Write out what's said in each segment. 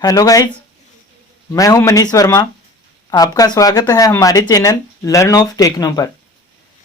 Hello guys, मैं हूं मनीष वर्मा। आपका स्वागत है हमारे चैनल लर्न ऑफ टेक्नो पर।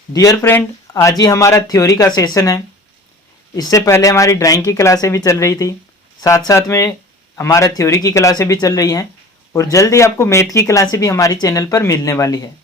डियर फ्रेंड, आज ही हमारा थ्योरी का सेशन है। इससे पहले हमारी ड्राइंग की क्लासें भी चल रही थी, साथ साथ में हमारा थ्योरी की क्लासें भी चल रही हैं और जल्दी आपको मैथ की क्लासें भी हमारी चैनल पर मिलने वाली है।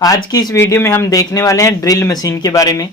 आज की इस वीडियो में हम देखने वाले हैं ड्रिल मशीन के बारे में।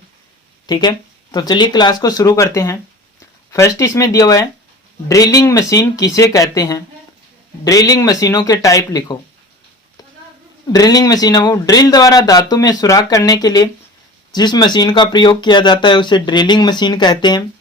ठीक है, तो चलिए क्लास को शुरू करते हैं। फर्स्ट इसमें दिया हुआ है ड्रिलिंग मशीन किसे कहते हैं। ड्रिलिंग मशीनों के टाइप लिखो। ड्रिलिंग मशीन है वो ड्रिल द्वारा धातु में सुराख करने के लिए जिस मशीन का प्रयोग किया जाता है उसे ड्रिलिंग मशीन कहते हैं।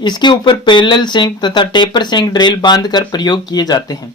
इसके ऊपर पैरेलल सेंक तथा टेपर सेंक ड्रिल बांधकर प्रयोग किए जाते हैं।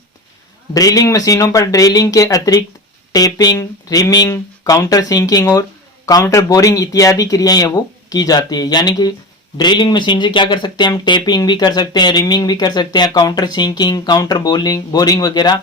ड्रिलिंग मशीनों पर ड्रिलिंग के अतिरिक्त टेपिंग, रिमिंग, काउंटर सिंकिंग और काउंटर बोरिंग इत्यादि क्रियाएं वो की जाती है। यानी कि ड्रिलिंग मशीन से क्या कर सकते हैं हम, टेपिंग भी कर सकते हैं, रिमिंग भी कर सकते हैं, काउंटर सिंकिंग, काउंटर बोरिंग वगैरह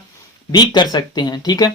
भी कर सकते हैं। ठीक है,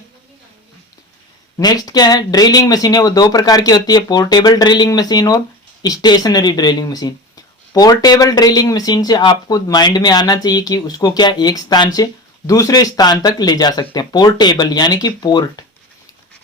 नेक्स्ट क्या है, ड्रिलिंग मशीन है वो दो प्रकार की होती है, पोर्टेबल ड्रिलिंग मशीन और stationary drilling machine. Portable drilling machine से आपको माइंड में आना चाहिए कि उसको क्या एक स्थान से दूसरे स्थान तक ले जा सकते हैं। पोर्टेबल यानी कि पोर्ट,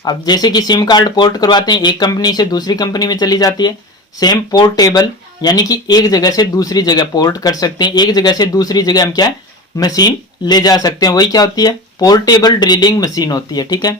अब जैसे कि सिम कार्ड पोर्ट करवाते हैं, एक कंपनी से दूसरी कंपनी में चली जाती है, सेम पोर्टेबल यानी कि एक जगह से दूसरी जगह पोर्ट कर सकते हैं, एक जगह से दूसरी जगह हम क्या है मशीन ले जा सकते हैं, वही क्या होती है पोर्टेबल ड्रिलिंग मशीन होती है। ठीक है,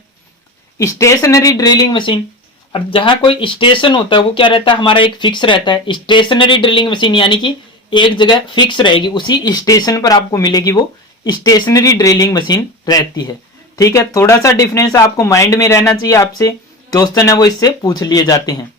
स्टेशनरी ड्रिलिंग मशीन, अब जहां कोई स्टेशन होता है वो क्या रहता है हमारा एक फिक्स रहता है। स्टेशनरी ड्रिलिंग मशीन यानी कि एक जगह फिक्स रहेगी, उसी स्टेशन पर आपको मिलेगी, वो स्टेशनरी ड्रिलिंग मशीन रहती है। ठीक है, थोड़ा सा डिफरेंस आपको माइंड में रहना चाहिए, आपसे क्वेश्चन है वो इससे पूछ लिए जाते हैं।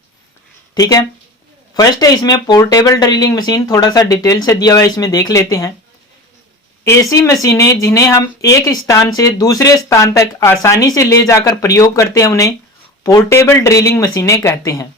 ठीक है, फर्स्ट है इसमें पोर्टेबल ड्रिलिंग मशीन, थोड़ा सा डिटेल से दिया हुआ है, इसमें देख लेते हैं। ऐसी मशीनें जिन्हें हम एक स्थान से दूसरे स्थान तक आसानी से ले जाकर प्रयोग करते हैं उन्हें पोर्टेबल ड्रिलिंग मशीनें कहते हैं।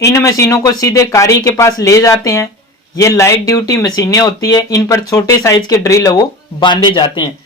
इन मशीनों को सीधे कारी के पास ले जाते हैं। ये लाइट ड्यूटी मशीनें होती है, इन पर छोटे साइज के ड्रिल वो बांधे जाते हैं।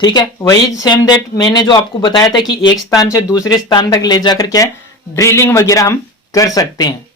ठीक है, वही सेम दैट मैंने जो आपको बताया था कि एक स्थान से दूसरे स्थान तक ले जाकर क्या है ड्रिलिंग वगैरह हम कर सकते हैं।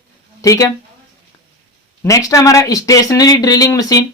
ठीक है, नेक्स्ट हमारा stationary drilling machine.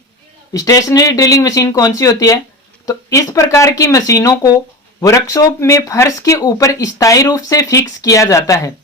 Stationary drilling machine कौन सी होती है, तो इस प्रकार की मशीनों को वर्कशॉप में फर्श के ऊपर स्थायी रूप से फिक्स किया जाता है।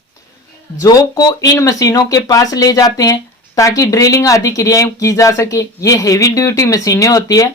जॉब को इन मशीनों के पास ले जाते हैं ताकि ड्रिलिंग आदि क्रियाएं की जा सके। ये हेवी ड्यूटी मशीनें होती है,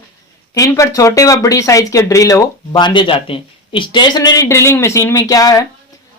इन पर छोटे व बड़ी साइज के ड्रिल वो बांधे जाते हैं। स्टेशनरी ड्रिलिंग मशीन में क्या है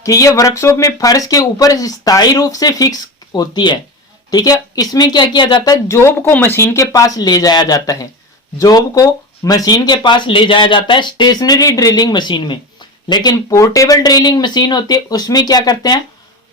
कि ये वर्कशॉप में फर्श के ऊपर स्थायी रूप से फिक्स होती है। ठीक है, इसमें क्या किया जाता है, जॉब को मशीन के पास ले जाया जाता है, जॉब को मशीन के पास ले जाया जाता है स्टेशनरी ड्रिलिंग मशीन में। लेकिन पोर्टेबल ड्रिलिंग मशीन होती है, उसमें क्या करते हैं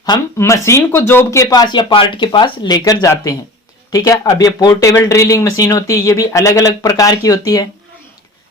हम मशीन को जॉब के पास या पार्ट के पास लेकर जाते हैं। ठीक है, अब ये पोर्टेबल ड्रिलिंग मशीन होती है, ये भी अलग अलग प्रकार की होती है,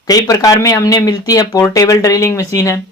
कई प्रकार में हमने मिलती है पोर्टेबल ड्रिलिंग मशीन है।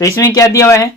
तो इसमें क्या दिया हुआ है,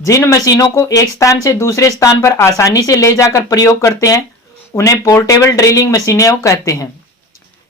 जिन मशीनों को एक स्थान से दूसरे स्थान पर आसानी से ले जाकर प्रयोग करते हैं उन्हें पोर्टेबल ड्रिलिंग मशीनें कहते हैं।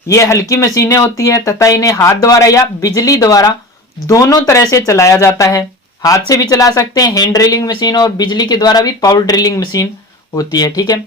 ये हल्की मशीनें होती है तथा इन्हें हाथ द्वारा या बिजली द्वारा दोनों तरह से चलाया जाता है। हाथ से भी चला सकते हैं हैंड ड्रिलिंग मशीन, और बिजली के द्वारा भी पावर ड्रिलिंग मशीन होती है। ठीक है,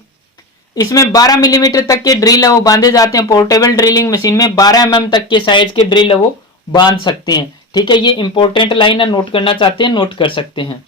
इसमें 12 मिलीमीटर तक के ड्रिल है वो बांधे जाते हैं। पोर्टेबल ड्रिलिंग मशीन में 12 mm तक के साइज के ड्रिल है वो बांध सकते हैं। ठीक है, ये इंपॉर्टेंट लाइन है, नोट करना चाहते हैं नोट कर सकते हैं।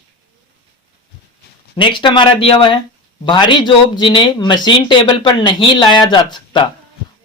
नेक्स्ट हमारा दिया हुआ है भारी जॉब जिन्हें मशीन टेबल पर नहीं लाया जा सकता।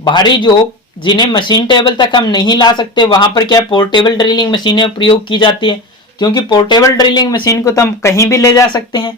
भारी जॉब जिन्हें मशीन टेबल तक हम नहीं ला सकते, वहां पर क्या पोर्टेबल ड्रिलिंग मशीनें प्रयोग की जाती है, क्योंकि पोर्टेबल ड्रिलिंग मशीन को तो हम कहीं भी ले जा सकते हैं।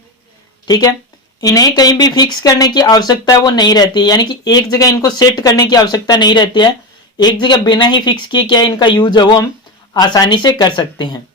ठीक है, इन्हें कहीं भी फिक्स करने की आवश्यकता वो नहीं रहती, यानी कि एक जगह इनको सेट करने की आवश्यकता नहीं रहती है। एक जगह बिना ही फिक्स किए क्या इनका यूज है वो हम आसानी से कर सकते हैं।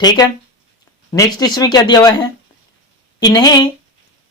ठीक है, नेक्स्ट इसमें क्या दिया हुआ है, इन्हें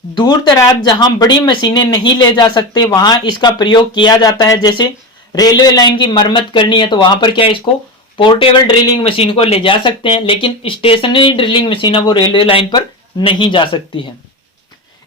दूर दराज जहां बड़ी मशीनें नहीं ले जा सकते वहां इसका प्रयोग किया जाता है। जैसे रेलवे लाइन की मरम्मत करनी है तो वहां पर क्या इसको पोर्टेबल ड्रिलिंग मशीन को ले जा सकते हैं, लेकिन स्टेशनरी ड्रिलिंग मशीन है वो रेलवे लाइन पर नहीं जा सकती है।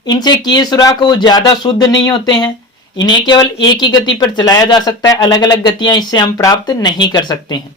इनसे किए सुराख वो ज्यादा शुद्ध नहीं होते हैं, इन्हें केवल एक ही गति पर चलाया जा सकता है, अलग अलग गतियां इससे हम प्राप्त नहीं कर सकते हैं।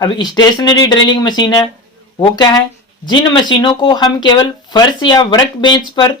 अब स्टेशनरी ड्रिलिंग मशीन है वो क्या है, जिन मशीनों को हम केवल फर्श या वर्क बेंच पर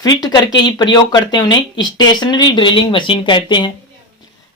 फिट करके ही प्रयोग करते हैं उन्हें स्टेशनरी ड्रिलिंग मशीन कहते हैं।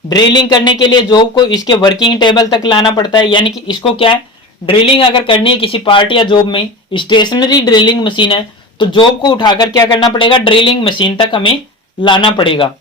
ड्रिलिंग करने के लिए जॉब को इसके वर्किंग टेबल तक लाना पड़ता है, यानी कि इसको क्या है, ड्रिलिंग अगर करनी है किसी पार्ट या जॉब में, स्टेशनरी ड्रिलिंग मशीन है तो जॉब को उठाकर क्या करना पड़ेगा, ड्रिलिंग मशीन तक हमें लाना पड़ेगा।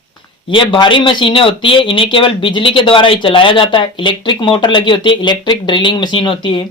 ये भारी मशीनें होती है, इन्हें केवल बिजली के द्वारा ही चलाया जाता है। इलेक्ट्रिक मोटर लगी होती है, इलेक्ट्रिक ड्रिलिंग मशीन होती है।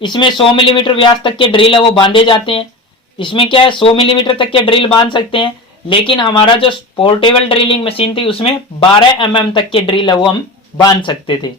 इसमें 100 मिलीमीटर व्यास तक के ड्रिल है वो बांधे जाते हैं। इसमें क्या है, 100 मिलीमीटर तक के ड्रिल बांध सकते हैं, लेकिन हमारा जो पोर्टेबल ड्रिलिंग मशीन थी उसमें 12 mm तक के ड्रिल है वो हम बांध सकते थे।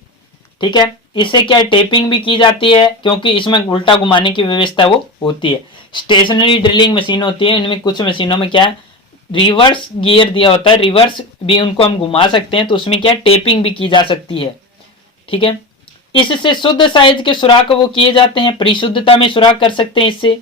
ठीक है, इससे क्या है, टेपिंग भी की जाती है क्योंकि इसमें उल्टा घुमाने की व्यवस्था वो होती है। स्टेशनरी ड्रिलिंग मशीन होती है, इनमें कुछ मशीनों में क्या है, रिवर्स गियर दिया होता है, रिवर्स भी उनको हम घुमा सकते हैं, तो उसमें क्या है, टेपिंग भी की जा सकती है। ठीक है, इससे शुद्ध साइज के सुराख वो किए जाते हैं, परिशुद्धता में सुराख कर सकते हैं इससे।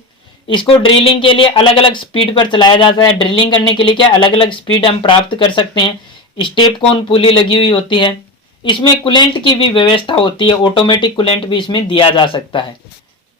इसको ड्रिलिंग के लिए अलग अलग स्पीड पर चलाया जाता है। ड्रिलिंग करने के लिए क्या अलग अलग स्पीड हम प्राप्त कर सकते हैं। स्टेप कोन पुली लगी हुई होती है। इसमें कुलेंट की भी व्यवस्था होती है, ऑटोमेटिक कुलेंट भी इसमें दिया जा सकता है।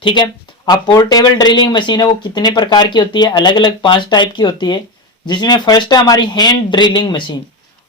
ठीक है, अब पोर्टेबल ड्रिलिंग मशीन है वो कितने प्रकार की होती है, अलग अलग 5 टाइप की होती है, जिसमें फर्स्ट है हमारी हैंड ड्रिलिंग मशीन।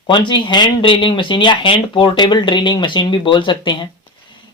कौन सी, हैंड ड्रिलिंग मशीन या हैंड पोर्टेबल ड्रिलिंग मशीन भी बोल सकते हैं।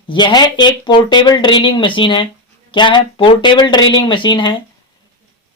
यह एक पोर्टेबल ड्रिलिंग मशीन है। क्या है, पोर्टेबल ड्रिलिंग मशीन है।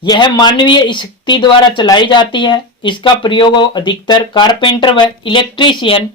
यह मानवीय शक्ति द्वारा चलाई जाती है। इसका प्रयोग अधिकतर कारपेंटर व इलेक्ट्रीशियन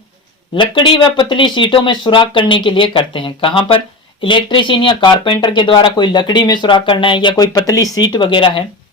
लकड़ी व पतली सीटों में सुराख करने के लिए करते हैं। कहां पर, इलेक्ट्रीशियन या कारपेंटर के द्वारा कोई लकड़ी में सुराख करना है या कोई पतली सीट वगैरह है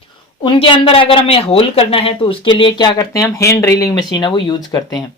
उनके अंदर अगर हमें होल करना है तो उसके लिए क्या करते हैं, हम हैंड ड्रिलिंग मशीन है वो यूज करते हैं।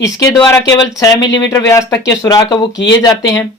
इसके द्वारा केवल 6 मिलीमीटर व्यास तक के सुराख वो किए जाते हैं।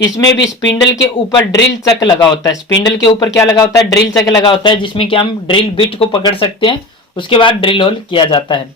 इसमें भी स्पिंडल के ऊपर ड्रिल चक लगा होता है। स्पिंडल के ऊपर क्या लगा होता है, ड्रिल चक लगा होता है, जिसमें कि हम ड्रिल बिट को पकड़ सकते हैं, उसके बाद ड्रिल होल किया जाता है।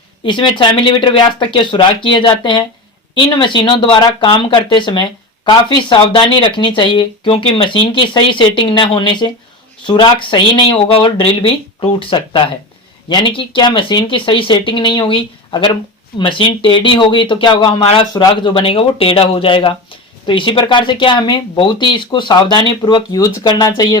इसमें 6 मिलीमीटर व्यास तक के सुराख किए जाते हैं। इन मशीनों द्वारा काम करते समय काफी सावधानी रखनी चाहिए, क्योंकि मशीन की सही सेटिंग न होने से सुराख सही नहीं होगा और ड्रिल भी टूट सकता है। यानी कि क्या, मशीन की सही सेटिंग नहीं होगी, अगर मशीन टेढ़ी होगी तो क्या होगा, हमारा सुराख जो बनेगा वो टेढ़ा हो जाएगा। तो इसी प्रकार से क्या, हमें बहुत ही इसको सावधानी पूर्वक यूज करना चाहिए,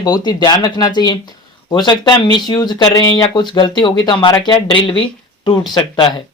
बहुत ही ध्यान रखना चाहिए। हो सकता है मिस यूज कर रहे हैं या कुछ गलती होगी तो हमारा क्या, ड्रिल भी टूट सकता है।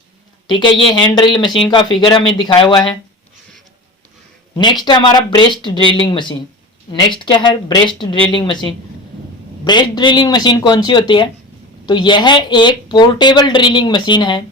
ठीक है, ये हैंड ड्रिल मशीन का फिगर हमें दिखाया हुआ है। नेक्स्ट है हमारा ब्रेस्ट ड्रिलिंग मशीन। नेक्स्ट क्या है, breast drilling machine. Breast drilling machine कौन सी होती है, तो यह एक पोर्टेबल ड्रिलिंग मशीन है।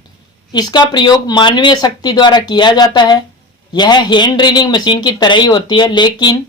इसका प्रयोग मानवीय शक्ति द्वारा किया जाता है। यह हैंड ड्रिलिंग मशीन की तरह ही होती है, लेकिन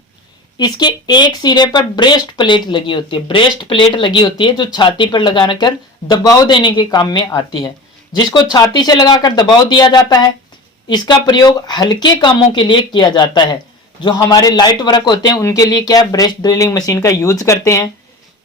इसके एक सिरे पर ब्रेस्ट प्लेट लगी होती है। ब्रेस्ट प्लेट लगी होती है जो छाती पर लगाकर दबाव देने के काम में आती है, जिसको छाती से लगाकर दबाव दिया जाता है। इसका प्रयोग हल्के कामों के लिए किया जाता है, जो हमारे लाइट वर्क होते हैं उनके लिए क्या, ब्रेस्ट ड्रिलिंग मशीन का यूज करते हैं।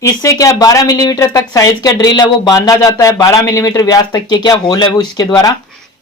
इससे क्या, 12 मिलीमीटर तक साइज का ड्रिल है वो बांधा जाता है। 12 मिलीमीटर व्यास तक के क्या होल है वो इसके द्वारा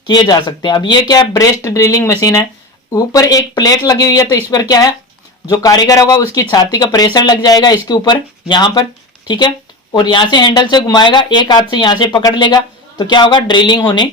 किए जा सकते हैं। अब ये क्या है, ब्रेस्ट ड्रिलिंग मशीन है। ऊपर एक प्लेट लगी हुई है, तो इस पर क्या है, जो कारीगर होगा उसकी छाती का प्रेशर लग जाएगा इसके ऊपर, यहाँ पर। ठीक है, और यहाँ से हैंडल से घुमाएगा, एक हाथ से यहाँ से पकड़ लेगा तो क्या होगा, ड्रिलिंग होने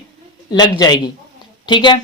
लग जाएगी। ठीक है,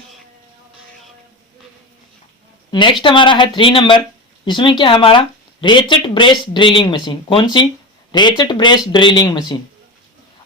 नेक्स्ट हमारा है 3 नंबर। इसमें क्या, हमारा रेचेट ब्रेस ड्रिलिंग मशीन। कौन सी, रेचेट ब्रेस ड्रिलिंग मशीन।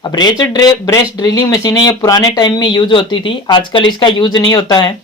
अब रेचेट ब्रेस ड्रिलिंग मशीन है, ये पुराने टाइम में यूज होती थी, आजकल इसका यूज नहीं होता है।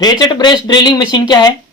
रेचेट ब्रेस ड्रिलिंग मशीन क्या है,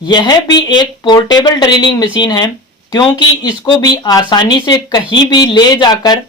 यह भी एक पोर्टेबल ड्रिलिंग मशीन है, क्योंकि इसको भी आसानी से कहीं भी ले जाकर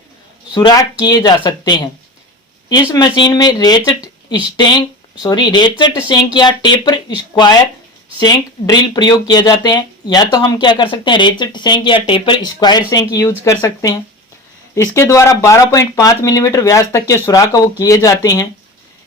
सुराख किए जा सकते हैं। इस मशीन में रेचेट शेंक या टेपर स्क्वायर शेंक ड्रिल प्रयोग किए जाते हैं। या तो हम क्या कर सकते हैं, रेचेट शेंक या टेपर स्क्वायर शेंक यूज कर सकते हैं। इसके द्वारा 12.5 मिलीमीटर व्यास तक के सुराख वो किए जाते हैं।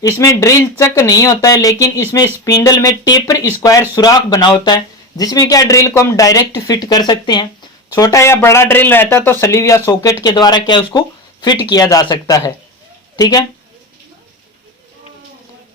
इसमें ड्रिल चक नहीं होता है, लेकिन इसमें स्पिंडल में टेपर स्क्वायर सुराख बना होता है, जिसमें क्या, ड्रिल को हम डायरेक्ट फिट कर सकते हैं। छोटा या बड़ा ड्रिल रहता है तो स्लीव या सॉकेट के द्वारा क्या, उसको फिट किया जा सकता है। ठीक है,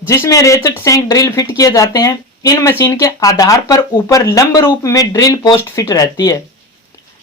जिसमें रेचेट शेंक ड्रिल फिट किए जाते हैं। इन मशीन के आधार पर ऊपर लंब रूप में ड्रिल पोस्ट फिट रहती है,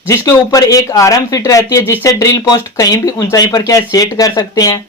जिसके ऊपर एक आर्म फिट रहती है, जिससे ड्रिल पोस्ट कहीं भी ऊंचाई पर क्या, सेट कर सकते हैं।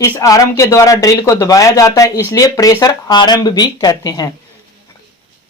इस आर्म के द्वारा ड्रिल को दबाया जाता है, इसलिए प्रेशर आर्म भी कहते हैं।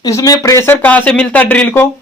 इसमें प्रेशर कहां से मिलता है ड्रिल को,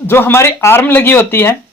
जो हमारी आर्म लगी होती है,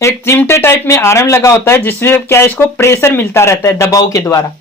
एक चिमटे टाइप में आर्म लगा होता है, जिससे क्या, इसको प्रेशर मिलता रहता है दबाव के द्वारा।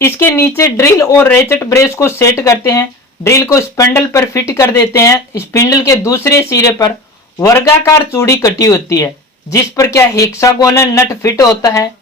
इसके नीचे ड्रिल और रेचेट ब्रेस को सेट करते हैं। ड्रिल को स्पिंडल पर फिट कर देते हैं। स्पिंडल के दूसरे सिरे पर वर्गाकार चूड़ी कटी होती है जिस पर क्या हेक्सागोनल नट फिट होता है।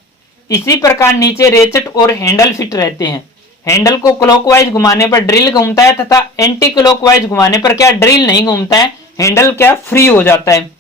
इसी प्रकार नीचे रेचेट और हैंडल फिट रहते हैं। हैंडल को क्लॉकवाइज घुमाने पर ड्रिल घूमता है तथा एंटी क्लॉकवाइज घुमाने पर क्या ड्रिल नहीं घूमता है, हैंडल क्या फ्री हो जाता है।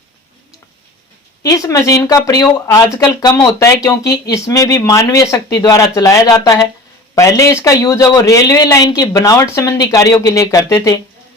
इस मशीन का प्रयोग आजकल कम होता है क्योंकि इसमें भी मानवीय शक्ति द्वारा चलाया जाता है। पहले इसका यूज है वो रेलवे लाइन की बनावट संबंधी कार्यों के लिए करते थे।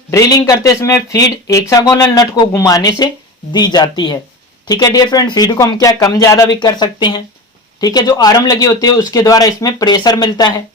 ड्रिलिंग करते समय फीड हेक्सागोनल नट को घुमाने से दी जाती है। ठीक है डियर फ्रेंड, फीड को हम क्या कम ज्यादा भी कर सकते हैं। ठीक है, जो आर्म लगी होती है उसके द्वारा इसमें प्रेशर मिलता है।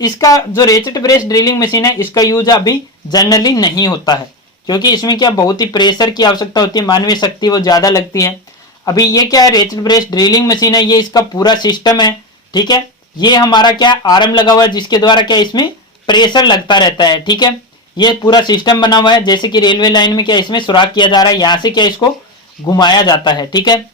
इसका जो रेचेट ब्रेस ड्रिलिंग मशीन है इसका यूज अभी जनरली नहीं होता है क्योंकि इसमें क्या बहुत ही प्रेशर की आवश्यकता होती है, मानवीय शक्ति वो ज्यादा लगती है। अभी ये क्या है, रेचेट ब्रेस ड्रिलिंग मशीन है, ये इसका पूरा सिस्टम है। ठीक है, ये हमारा क्या आर्म लगा हुआ है जिसके द्वारा क्या इसमें प्रेशर लगता रहता है। ठीक है, ये पूरा सिस्टम बना हुआ है जैसे कि रेलवे लाइन में क्या इसमें सुराख किया जा रहा है, यहाँ से क्या इसको घुमाया जाता है। ठीक है,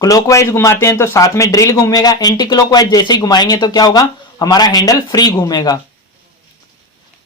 क्लॉकवाइज घुमाते हैं तो साथ में ड्रिल घूमेगा, एंटी क्लॉकवाइज जैसे ही घुमाएंगे तो क्या होगा, हमारा हैंडल फ्री घूमेगा।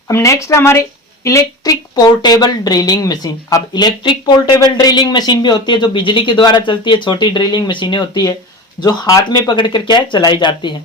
अब नेक्स्ट हमारे इलेक्ट्रिक पोर्टेबल ड्रिलिंग मशीन। अब इलेक्ट्रिक पोर्टेबल ड्रिलिंग मशीन भी होती है जो बिजली के द्वारा चलती है। छोटी ड्रिलिंग मशीनें होती है जो हाथ में पकड़ कर क्या है चलाई जाती है।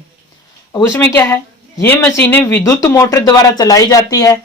अब उसमें क्या है, ये मशीनें विद्युत मोटर द्वारा चलाई जाती है।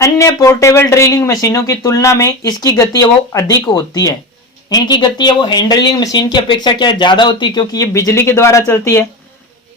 अन्य पोर्टेबल ड्रिलिंग मशीनों की तुलना में इसकी गति वो अधिक होती है। इनकी गति है वो हैंडलिंग मशीन की अपेक्षा क्या ज्यादा होती है क्योंकि ये बिजली के द्वारा चलती है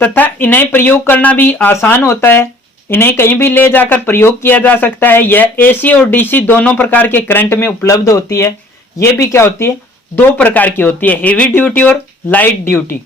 तथा इन्हें प्रयोग करना भी आसान होता है। इन्हें कहीं भी ले जाकर प्रयोग किया जा सकता है। यह एसी और डीसी दोनों प्रकार के करंट में उपलब्ध होती है। ये भी क्या होती है, दो प्रकार की होती है, हेवी ड्यूटी और light duty.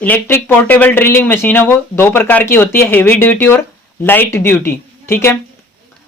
Electric portable drilling machine है वो दो प्रकार की होती है, हेवी ड्यूटी और लाइट ड्यूटी। ठीक है,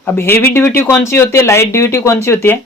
अब हेवी ड्यूटी कौन सी होती है, लाइट ड्यूटी कौन सी होती है,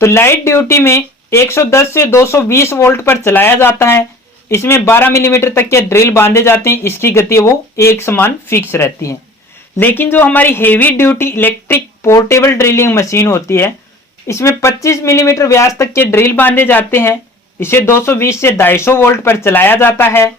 तो लाइट ड्यूटी में 110 से 220 वोल्ट पर चलाया जाता है। इसमें 12 मिलीमीटर तक के ड्रिल बांधे जाते हैं। इसकी गति वो एक समान फिक्स रहती है। लेकिन जो हमारी heavy duty electric portable drilling machine होती है इसमें 25 मिलीमीटर व्यास तक के ड्रिल बांधे जाते हैं। इसे 220 से 250 वोल्ट पर चलाया जाता है।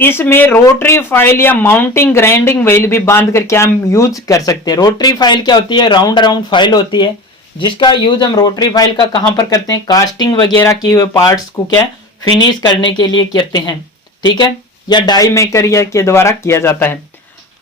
इसमें रोटरी फाइल या माउंटिंग ग्राइंडिंग व्हील भी बांध करके हम यूज कर सकते हैं। रोटरी फाइल क्या होती है, राउंड फाइल होती है जिसका यूज हम रोटरी फाइल का कहां पर करते हैं, कास्टिंग वगैरह किए हुए पार्ट्स को क्या फिनिश करने के लिए करते हैं। ठीक है, या डाई मेकर या के द्वारा किया जाता है।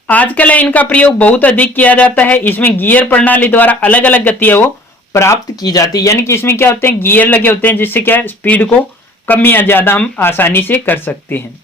आजकल इनका प्रयोग बहुत अधिक किया जाता है। इसमें गियर प्रणाली द्वारा अलग अलग गति है वो प्राप्त की जाती है, यानी कि इसमें क्या होते हैं, गियर लगे होते हैं जिससे क्या स्पीड को कम या ज्यादा हम आसानी से कर सकते हैं।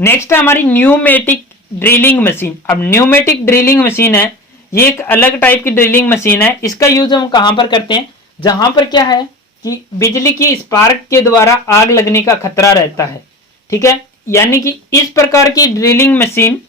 नेक्स्ट है हमारी न्यूमेटिक ड्रिलिंग मशीन। अब न्यूमेटिक ड्रिलिंग मशीन है, ये एक अलग टाइप की ड्रिलिंग मशीन है। इसका यूज हम कहां पर करते हैं, जहां पर क्या है कि बिजली की स्पार्क के द्वारा आग लगने का खतरा रहता है। ठीक है, यानी कि इस प्रकार की ड्रिलिंग मशीन,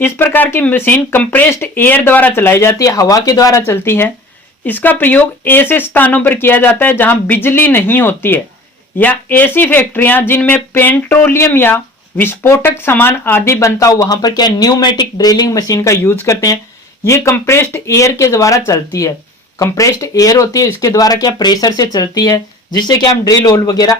इस प्रकार की मशीन कंप्रेस्ड एयर द्वारा चलाई जाती है, हवा के द्वारा चलती है। इसका प्रयोग ऐसे स्थानों पर किया जाता है जहां बिजली नहीं होती है या ऐसी फैक्ट्रियां जिनमें पेट्रोलियम या विस्फोटक सामान आदि बनता हो, वहां पर क्या न्यूमेटिक ड्रिलिंग मशीन का यूज करते हैं। ये कंप्रेस्ड एयर के द्वारा चलती है। कंप्रेस्ड एयर होती है, इसके द्वारा क्या प्रेशर से चलती है जिससे क्या हम ड्रिल होल वगैरह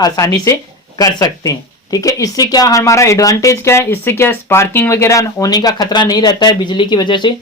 आसानी से कर सकते हैं। ठीक है, इससे क्या हमारा एडवांटेज क्या है, इससे क्या स्पार्किंग वगैरह होने का खतरा नहीं रहता है बिजली की वजह से।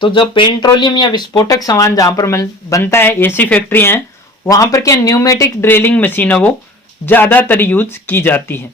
तो जो पेट्रोलियम या विस्फोटक सामान जहां पर बनता है, ऐसी फैक्ट्री हैं, वहां पर क्या न्यूमेटिक ड्रिलिंग मशीन है वो ज्यादातर यूज की जाती है।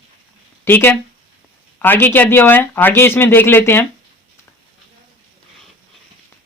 ठीक है, आगे क्या दिया हुआ है, आगे इसमें देख लेते हैं।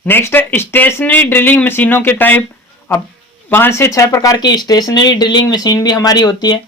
नेक्स्ट है स्टेशनरी ड्रिलिंग मशीनों के टाइप। अब 5 से 6 प्रकार की स्टेशनरी ड्रिलिंग मशीन भी हमारी होती है,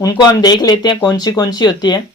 उनको हम देख लेते हैं कौन सी होती है।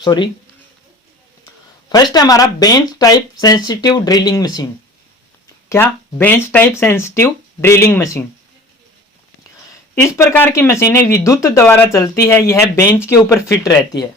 सॉरी, फर्स्ट है हमारा bench type sensitive drilling machine. क्या, bench type sensitive drilling machine. इस प्रकार की मशीनें विद्युत द्वारा चलती है, यह बेंच के ऊपर फिट रहती है,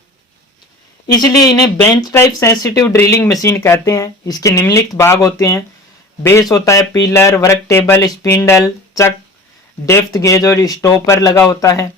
इसलिए इन्हें bench type sensitive drilling machine कहते हैं। इसके निम्नलिखित भाग होते हैं, बेस होता है, पिलर, वर्क टेबल, स्पिंडल, चक, डेप्थ गेज और स्टॉपर लगा होता है,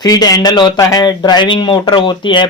फीड हैंडल होता है, ड्राइविंग मोटर होती है,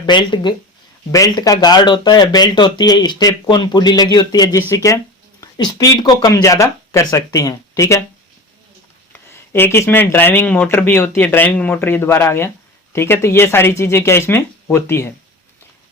बेल्ट का गार्ड होता है, बेल्ट होती है, स्टेप कोन पुली लगी होती है जिससे क्या स्पीड को कम ज्यादा कर सकते हैं। ठीक है, एक इसमें ड्राइविंग मोटर भी होती है, ड्राइविंग मोटर ये दोबारा आ गया। ठीक है, तो ये सारी चीजें क्या इसमें होती है।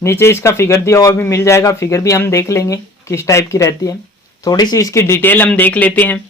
नीचे इसका फिगर दिया हुआ भी मिल जाएगा, फिगर भी हम देख लेंगे किस टाइप की रहती है। थोड़ी सी इसकी डिटेल हम देख लेते हैं।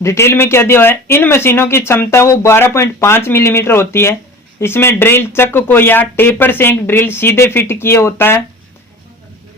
डिटेल में क्या दिया हुआ है, इन मशीनों की क्षमता वो 12.5 मिलीमीटर होती है। इसमें ड्रिल चक को या टेपर सेंक ड्रिल सीधे फिट किए होता है।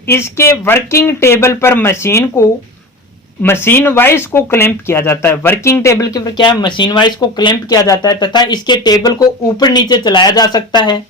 इसके वर्किंग टेबल पर मशीन वाइज को क्लैंप किया जाता है। वर्किंग टेबल के ऊपर क्या है, मशीन वाइज को क्लैंप किया जाता है तथा इसके टेबल को ऊपर नीचे चलाया जा सकता है,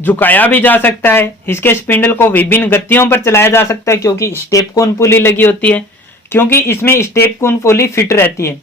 झुकाया भी जा सकता है। इसके स्पिंडल को विभिन्न गतियों पर चलाया जा सकता है क्योंकि स्टेप कोन पुली लगी होती है, क्योंकि इसमें स्टेप कोन पुली फिट रहती है।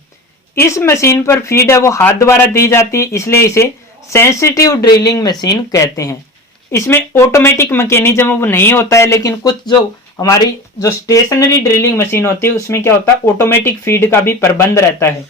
इस मशीन पर फीड है वो हाथ द्वारा दी जाती है, इसलिए इसे सेंसिटिव ड्रिलिंग मशीन कहते हैं। इसमें ऑटोमेटिक मैकेनिज्म वो नहीं होता है, लेकिन कुछ जो हमारी जो स्टेशनरी ड्रिलिंग मशीन होती है उसमें क्या होता है, ऑटोमेटिक फीड का भी प्रबंध रहता है।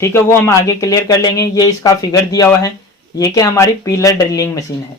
ठीक है, वो हम आगे क्लियर कर लेंगे। ये इसका फिगर दिया हुआ है, ये क्या हमारी पिलर ड्रिलिंग मशीन है।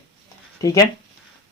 ठीक है,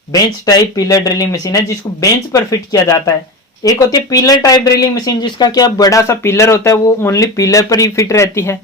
bench type pillar drilling machine है जिसको बेंच पर फिट किया जाता है। एक होती है पिलर टाइप ड्रिलिंग मशीन जिसका क्या बड़ा सा पिलर होता है, वो ओनली पिलर पर ही फिट रहती है।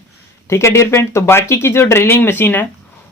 ठीक है डियर फ्रेंड, तो बाकी की जो ड्रिलिंग मशीन है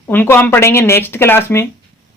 उनको हम पढ़ेंगे नेक्स्ट क्लास में।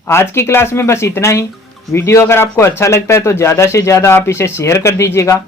आज की क्लास में बस इतना ही। वीडियो अगर आपको अच्छा लगता है तो ज़्यादा से ज़्यादा आप इसे शेयर कर दीजिएगा,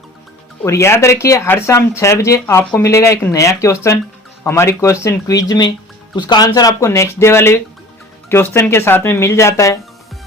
और याद रखिए हर शाम 6 बजे आपको मिलेगा एक नया क्वेश्चन हमारी क्वेश्चन क्विज में। उसका आंसर आपको नेक्स्ट डे वाले क्वेश्चन के साथ में मिल जाता है,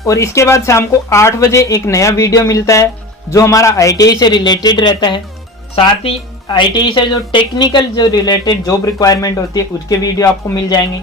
और इसके बाद शाम को 8 बजे एक नया वीडियो मिलता है जो हमारा ITI से रिलेटेड रहता है। साथ ही ITI से जो टेक्निकल जो रिलेटेड जॉब रिक्वायरमेंट होती है उसके वीडियो आपको मिल जाएंगे।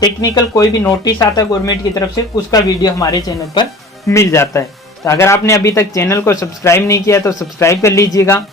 टेक्निकल कोई भी नोटिस आता है गवर्नमेंट की तरफ से, उसका वीडियो हमारे चैनल पर मिल जाता है। तो अगर आपने अभी तक चैनल को सब्सक्राइब नहीं किया तो सब्सक्राइब कर लीजिएगा।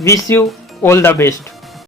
Wish you all the best.